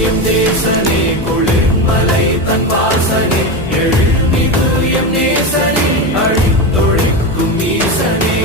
M தேசனே குளிர்மலை தன் வாசனே எழுமிகு M நேசனே அழித்தொழிக்கும் ஈசனே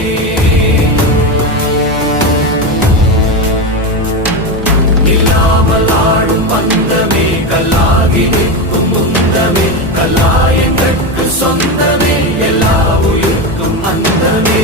இல்லாமல் ஆடும் பந்தமே கல்லாகி நிற்கும் முந்தமே கல்லாயங்கட்கு சொந்தமே எல்லா உயிர்க்கும் அந்தமே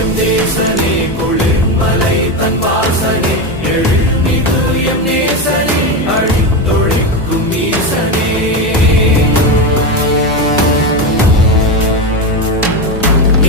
எம் தேசனே குளிர்மலை தன் வாசனே எழுமிகு எம் நேசனே அழித்தொழிக்கும் ஈசனே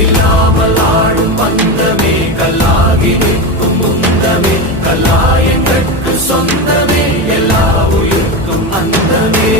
இல்லாமல் ஆடும் பந்தமே கல்லாகி நிற்கும் முந்தமே கல்லாயங்கட்கு சொந்தமே எல்லா உயிர்க்கும் அந்தமே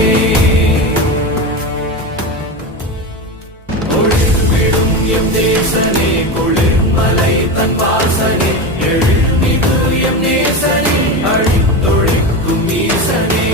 ஒளிர்விடும் எம் தேசனே குளிர்மலை தன் வாசனே எழுமிகு எம் நேசனே அழித்தொழிக்கும் ஈசனே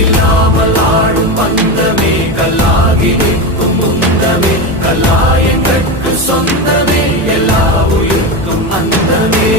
இல்லாமல் ஆடும் பந்தமே கல்லாகி நிற்கும் முந்தமே கல்லாயங்கட்கு சொந்தமே எல்லா உயிர்க்கும் அந்தமே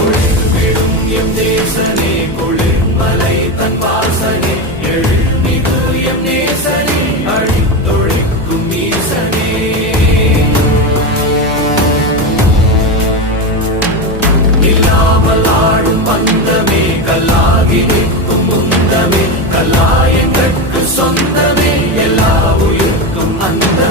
ஒளிர்விடும் எம் தேசனே குளிர்மலை தன் வாசனே எழுமிகு எம் நேசனே